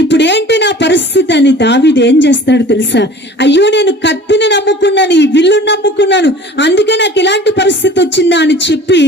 ఇప్పుడు ఏంటి నా పరిస్థితి అని దావీదు ఏం చేస్తాడు తెలుసా? అయ్యో నేను కత్తిని నమ్ముకున్నాను, ఈ విల్లుని నమ్ముకున్నాను, అందుకే నాకు ఇలాంటి పరిస్థితి వచ్చిందా అని చెప్పి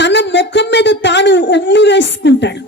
తన ముఖం మీద తాను ఉమ్మి వేసుకుంటాడు.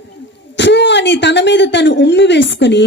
ఫూ అని తన మీద తను ఉమ్మి వేసుకుని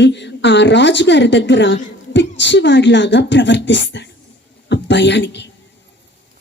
ఆ రాజుగారి దగ్గర పిచ్చివాడిలాగా ప్రవర్తిస్తాడు ఆ భయానికి.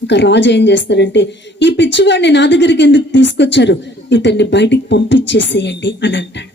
ఇంకా రాజు ఏం చేస్తాడంటే, ఈ పిచ్చివాడిని నా దగ్గరికి ఎందుకు తీసుకొచ్చారు, ఇతన్ని బయటికి పంపించేసేయండి అని అంటాడు.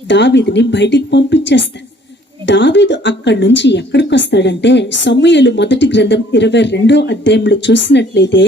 దావీదుని బయటికి పంపించేస్తాడు. దావీదు అక్కడి నుంచి ఎక్కడికి వస్తాడంటే సమూయేలు మొదటి గ్రంథం 22వ అధ్యాయంలో చూసినట్లయితే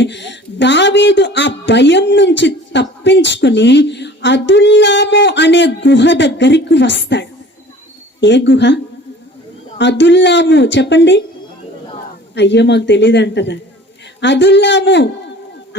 దావీదు ఆ భయం నుంచి తప్పించుకుని అదుల్లాము అనే గుహ దగ్గరికి వస్తాడు. ఏ గుహ? అదుల్లాము. చెప్పండి. అయ్యో మాకు తెలియదు అంటదా? అదుల్లాము.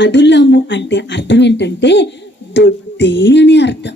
అదుల్లాము అంటే అర్థం ఏంటంటే దొడ్డి అని అర్థం,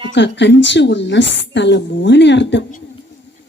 ఒక కంచె ఉన్న స్థలము అని అర్థం.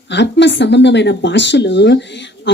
ఆత్మ సంబంధమైన భాషలో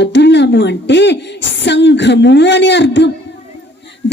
అదుల్లాము అంటే సంఘము అని అర్థం,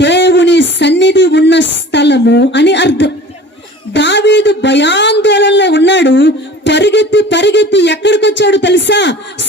దేవుని సన్నిధి ఉన్న స్థలము అని అర్థం. దావీదు భయాందోళనలో ఉన్నాడు. పరిగెత్తి ఎక్కడికి వచ్చాడు తెలుసా?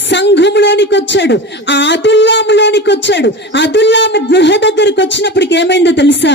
సంఘములోనికి వచ్చాడు, ఆ అదుల్లాములోనికి వచ్చాడు. అదుల్లాము గుహ దగ్గరికి వచ్చినప్పటికి ఏమైందో తెలుసా?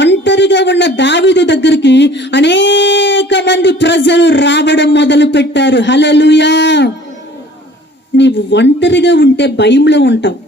ఒంటరిగా ఉన్న దావీదు దగ్గరికి అనేక మంది ప్రజలు రావడం మొదలు పెట్టారు. హల్లెలూయా. నీవు ఒంటరిగా ఉంటే భయంలో ఉంటావు,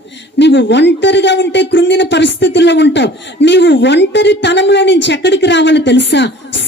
నీవు ఒంటరిగా ఉంటే కృంగిన పరిస్థితుల్లో ఉంటావు. నీవు ఒంటరి తనంలో నుంచి ఎక్కడికి రావాలో తెలుసా?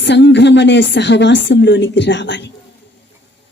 సంఘం అనే సహవాసంలోనికి రావాలి.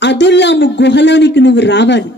అదుల్లాము గుహలోనికి నువ్వు రావాలి.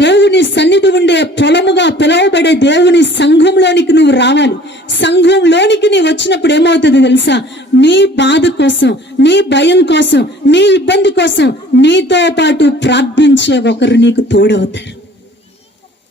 దేవుని సన్నిధి ఉండే పొలముగా పిలువబడే దేవుని సంఘంలోనికి నువ్వు రావాలి. సంఘంలోనికి నీ వచ్చినప్పుడు ఏమవుతుంది తెలుసా? నీ బాధ కోసం, నీ భయం కోసం, నీ ఇబ్బంది కోసం నీతో పాటు ప్రార్థించే ఒకరు నీకు తోడవుతారు.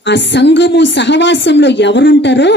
ఆ సంఘము సహవాసంలో ఎవరుంటారో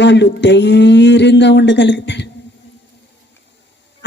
వాళ్ళు ధైర్యంగా ఉండగలుగుతారు.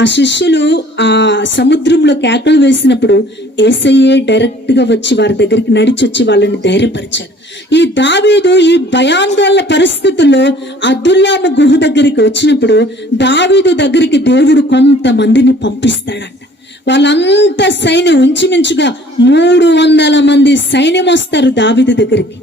ఆ శిష్యులు ఆ సముద్రంలో కేకలు వేసినప్పుడు యేసయ్యే డైరెక్ట్ గా వచ్చి వారి దగ్గరికి నడిచొచ్చి వాళ్ళని ధైర్యపరిచారు. ఈ దావీదు ఈ భయాందోళన పరిస్థితుల్లో అదుల్లాము గుహ దగ్గరికి వచ్చినప్పుడు దావీదు దగ్గరికి దేవుడు కొంతమందిని పంపిస్తాడంట. వాళ్ళంతా సైన్యం, ఇంచుమించుగా 300 మంది సైన్యం వస్తారు దావీదు దగ్గరికి.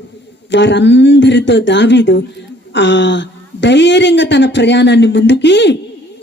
వారందరితో దావీదు ఆ ధైర్యంగా తన ప్రయాణాన్ని ముందుకి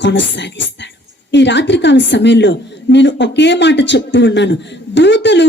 కొనసాగిస్తాడు. ఈ రాత్రికాల సమయంలో నేను ఒకే మాట చెప్తూ ఉన్నాను. దూతలు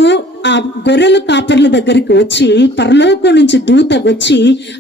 ఆ గొర్రెల కాపర్ల దగ్గరికి వచ్చి, పరలోకం నుంచి దూత వచ్చి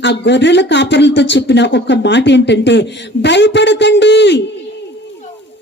ఆ గొర్రెల కాపర్లతో చెప్పిన ఒక మాట ఏంటంటే, భయపడకండి.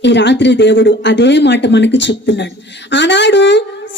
ఈ రాత్రి దేవుడు అదే మాట మనకు చెప్తున్నాడు. ఆనాడు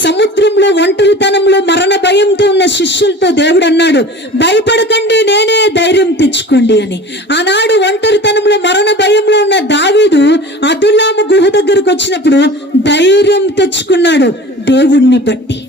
సముద్రంలో ఒంటరితనంలో మరణ భయంతో ఉన్న శిష్యులతో దేవుడు అన్నాడు, భయపడకండి, నేనే, ధైర్యం తెచ్చుకోండి అని. ఆనాడు ఒంటరితనంలో మరణ భయంలో ఉన్న దావీదు అదుల్లాము గుహ దగ్గరకు వచ్చినప్పుడు ధైర్యం తెచ్చుకున్నాడు. దేవుణ్ణి బట్టి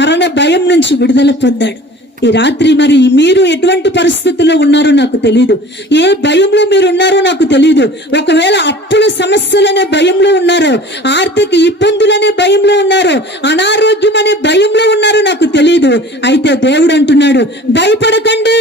మరణ భయం నుంచి విడుదల పొందాడు. ఈ రాత్రి మరి మీరు ఎటువంటి పరిస్థితుల్లో ఉన్నారో నాకు తెలియదు, ఏ భయంలో మీరు ఉన్నారో నాకు తెలియదు. ఒకవేళ అప్పుల సమస్యలనే భయంలో ఉన్నారో, ఆర్థిక ఇబ్బందులనే భయంలో ఉన్నారో, అనారోగ్యం అనే భయంలో ఉన్నారో నాకు తెలియదు. అయితే దేవుడు అంటున్నాడు, భయపడకండి,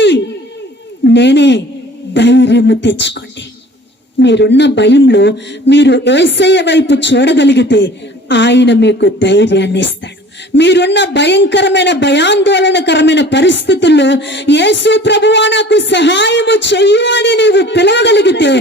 నేనే, ధైర్యము తెచ్చుకోండి. మీరున్న భయంలో మీరు యేసయ్య వైపు చూడగలిగితే ఆయన మీకు ధైర్యాన్ని ఇస్తాడు. మీరున్న భయంకరమైన భయాందోళనకరమైన పరిస్థితుల్లో యేసు ప్రభువా నాకు సహాయము చెయ్యి అని నీవు పిలవగలిగితే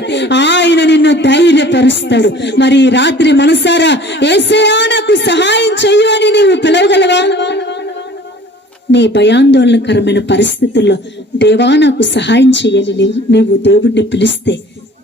ఆయన నిన్ను ధైర్యపరుస్తాడు. మరి రాత్రి మనసారా యేసయ్యా నాకు సహాయం చెయ్యి అని నీవు పిలవగలవా? నీ భయాందోళనకరమైన పరిస్థితుల్లో దేవా నాకు సహాయం చెయ్యని నీవు దేవుణ్ణి పిలిస్తే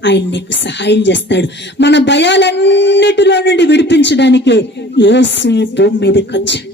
ఆయన నీకు సహాయం చేస్తాడు. మన భయాలన్నిటిలో నుండి విడిపించడానికే యేసు ఈ భూమి మీదకి వచ్చాడు.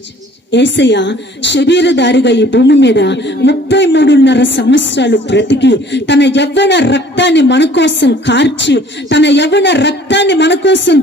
యేసయ్య శరీరధారిగా ఈ భూమి మీద 33.5 సంవత్సరాలు బ్రతికి తన యవ్వన రక్తాన్ని మన కోసం కార్చి, తన యవ్వన రక్తాన్ని మన కోసం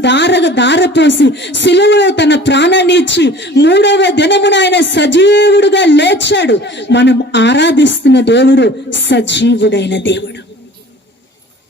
దారపోసి సిలువలో తన ప్రాణాన్ని ఇచ్చి 3వ దినమున ఆయన సజీవుడుగా లేచాడు. మనం ఆరాధిస్తున్న దేవుడు సజీవుడైన దేవుడు.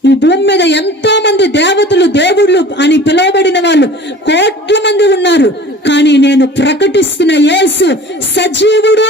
ఈ భూమి మీద ఎంతో మంది దేవతలు, దేవుళ్ళు అని పిలువబడిన వాళ్ళు కోట్ల మంది ఉన్నారు. కానీ నేను ప్రకటిస్తున్న యేసు సజీవుడు.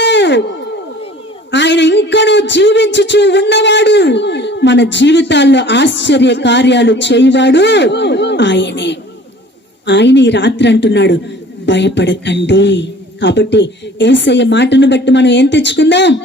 ఆయన ఇంకనూ జీవించుచూ ఉన్నవాడు. మన జీవితాల్లో ఆశ్చర్య కార్యాలు చేయవాడు ఆయనే. ఆయన ఈ రాత్రి అంటున్నాడు, భయపడకండి. కాబట్టి యేసయ్య మాటను బట్టి మనం ఏం తెచ్చుకుందాం?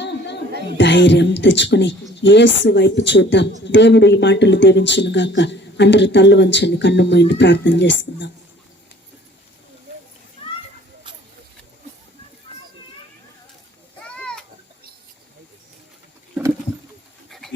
ధైర్యం తెచ్చుకుని యేసు వైపు చూద్దాం. దేవుడు ఈ మాటలు దీవించును గాక. అందరూ తల్లు వంచండి, కన్ను మూయండి, ప్రార్థన చేసుకుందాం.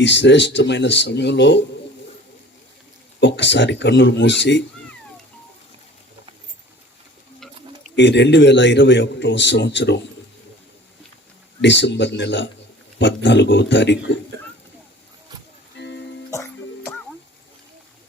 ఈ శ్రేష్టమైన సమయంలో ఒక్కసారి కన్నులు మూసి ఈ 2021వ సంవత్సరం డిసెంబర్ నెల 14వ తారీఖు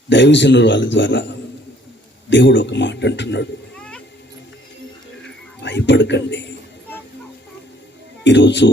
దైవజనుల ద్వారా దేవుడు ఒక మాట అంటున్నాడు, భయపడకండి. ఈరోజు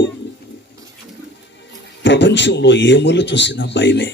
ప్రపంచంలో ఏ మూల చూసినా భయమే.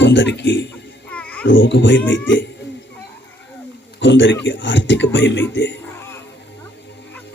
కొందరికి రోగ భయం అయితే, కొందరికి ఆర్థిక భయం అయితే,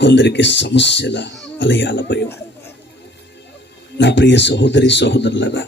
కొందరికి సమస్యల అలయాల భయం. నా ప్రియ సహోదరి సహోదరులరా,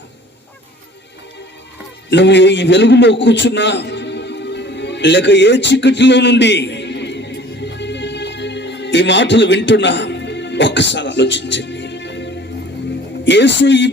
నువ్వు ఈ వెలుగులో కూర్చున్నా లేక ఏ చీకటిలో నుండి ఈ మాటలు వింటున్నా, ఒక్కసారి ఆలోచించండి. యేసు ఈ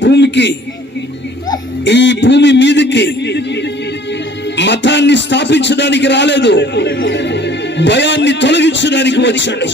భూమి మీదకి మతాన్ని స్థాపించడానికి రాలేదు, భయాన్ని తొలగించడానికి వచ్చాడు.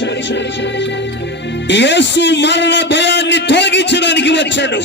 యేసు మరణ భయాన్ని తొలగించడానికి వచ్చాడు.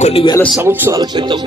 కొన్ని వేల సంవత్సరాల క్రితం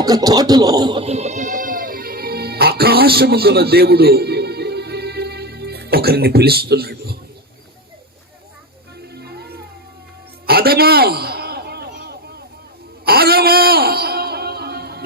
ఒక తోటలో ఆకాశముందున్న దేవుడు ఒకరిని పిలుస్తున్నాడు, ఆదమా, ఆదమా,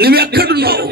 నువ్వెక్కడున్నావు?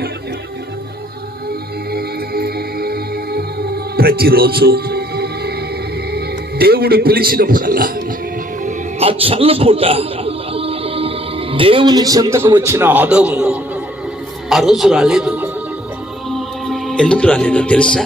ప్రతిరోజు దేవుడు పిలిచినప్పుడల్లా ఆ చల్లపూట దేవుని చెంతకు వచ్చిన ఆదాము ఆ రోజు రాలేదు. ఎందుకు రాలేదో తెలుసా?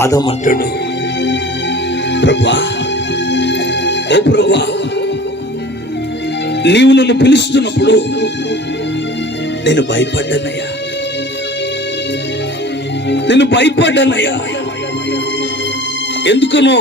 ఆదాము అంటాడు, ప్రభువా, ఓ ప్రభువా, నీవు నన్ను పిలుస్తున్నప్పుడు నేను భయపడ్డానయ్యా, ఎందుకనో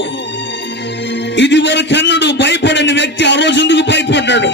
ఇది వరకన్నాడు భయపడని వ్యక్తి ఆ రోజు ఎందుకు భయపడ్డాడు?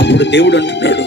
అప్పుడు దేవుడు అంటున్నాడు,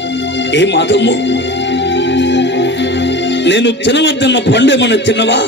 ఏ ఆదాము, నేను తినవద్దన్న పండు ఏమన్నా తిన్నవా?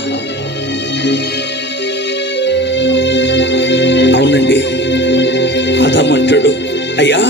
అవునండి. ఆదాము అంటాడు, అయ్యా,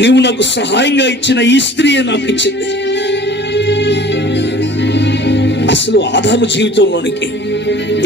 నీవు నాకు సహాయంగా ఇచ్చిన ఈ స్త్రీయే నాకు ఇచ్చింది. అసలు ఆదాము జీవితంలోనికి,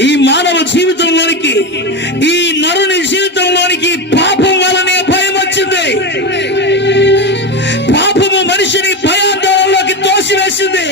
ఈ మానవ జీవితంలోనికి, ఈ నరుని జీవితంలోనికి పాపం వలనే భయం వచ్చింది. పాపము మనిషిని భయాందోళనలోకి తోసివేసింది.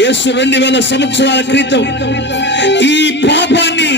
యేసు 2000 సంవత్సరాల క్రితం ఈ పాపాన్ని,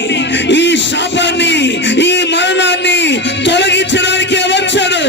ఈ శాపాన్ని, ఈ మరణాన్ని తొలగించడానికే వచ్చాడు.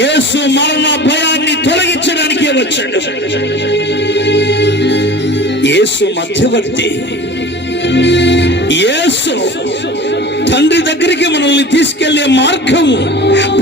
యేసు మరణ భయాన్ని తొలగించడానికే వచ్చాడు. యేసు మధ్యవర్తి. యేసు తండ్రి దగ్గరికి మనల్ని తీసుకెళ్లే మార్గం,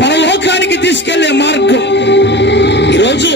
పరలోకానికి తీసుకెళ్లే మార్గం. ఈరోజు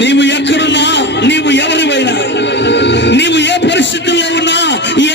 నీవు ఎక్కడున్నా, నీవు ఎవరివైనా, నీవు ఏ పరిస్థితుల్లో ఉన్నా,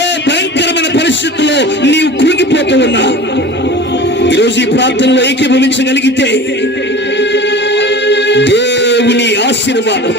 ఏ భయంకరమైన పరిస్థితుల్లో నీవు కృంగిపోతూ ఉన్నా, ఈరోజు ఈ ప్రార్థనలో ఏకీభవించగలిగితే దేవుని ఆశీర్వాదం,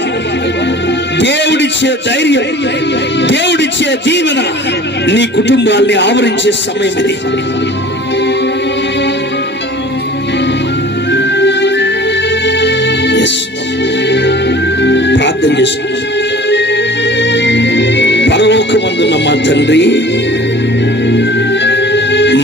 దేవుడిచ్చే ధైర్యం, దేవుడిచ్చే దీవెన నీ కుటుంబాల్ని ఆవరించే సమయం ఇది. ప్రార్థన చేసుకున్నాం. పరలోకమందున్న మా తండ్రి,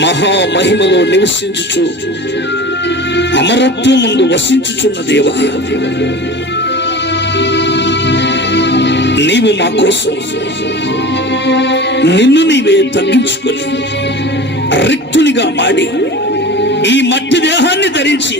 మహామహిమలో నివసించుచు అమరత్వం ముందు వసించుచున్న దేవ, నీవు మా కోసం నిన్ను నీవే తగ్గించుకొని రిక్తునిగా మాడి ఈ మట్టి దేహాన్ని ధరించి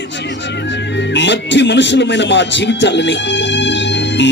మట్టి మనుషులమైన మా జీవితాలని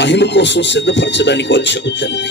మహిమ కోసం సిద్ధపరచడానికి వచ్చావు తండ్రి.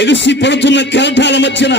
ఎగసి పడుతున్న కెరటాల మధ్యన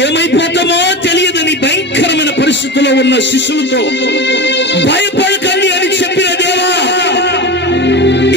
ఏమైపోతామో తెలియదని భయంకరమైన పరిస్థితుల్లో ఉన్న శిష్యులతో భయపడకండి అని చెప్పిన దేవా,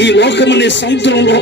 ఈ లోకమనే సముద్రంలో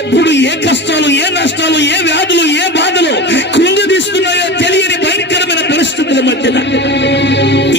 ఎప్పుడు ఏ కష్టాలు, ఏ నష్టాలు, ఏ వ్యాధులు, ఏ బాధలు కృంగదీస్తున్నాయో తెలియని భయంకరమైన పరిస్థితుల మధ్యన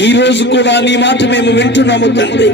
ఈ రోజు కూడా నీ మాట మేము వింటున్నాము తండ్రి.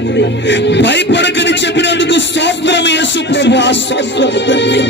భయపడకని చెప్పినందుకు స్తోత్రం యేసు ప్రభువా, స్తోత్రము తండ్రి.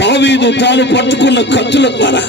దావీదు తాను పట్టుకున్న కత్తుల ద్వారా,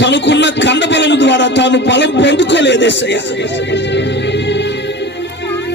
తనకున్న కండబలం ద్వారా తాను బలం పొందుకోలేదేసయ్యా.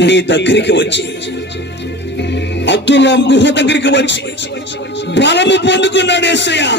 నీ దగ్గరికి వచ్చి, అబ్దుల్లాం గుహ దగ్గరికి వచ్చి బలము పొందుకున్నాడు యేసయ్యా.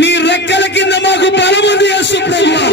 నీ రెక్కల కింద మాకు బలం ఉంది యేసు ప్రభువా.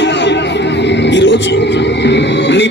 ఈరోజు నీ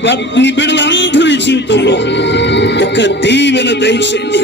బిడ్డలందరి జీవితంలో ఒక దీవెన దయచేయండి,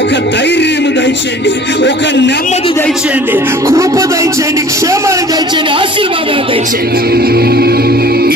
ఒక ధైర్యము దయచేయండి, ఒక నెమ్మది దయచేయండి, కృప దయచేయండి, క్షేమాన్ని దయచేయండి, ఆశీర్వాదాలు దయచేయండి.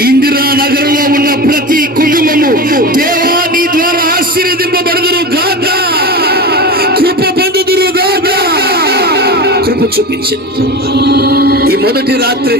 ఇందిరా నగరంలో ఉన్న ప్రతి కుటుంబము దేవా నీ ద్వారా ఆశీర్వదింపబడుదురు గాక, కృప పొందుదురు గాక. కృప చూపించండి. ఈ మొదటి రాత్రి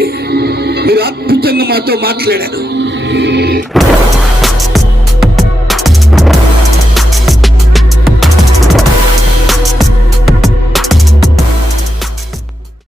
మీరు అద్భుతంగా మాతో మాట్లాడారు.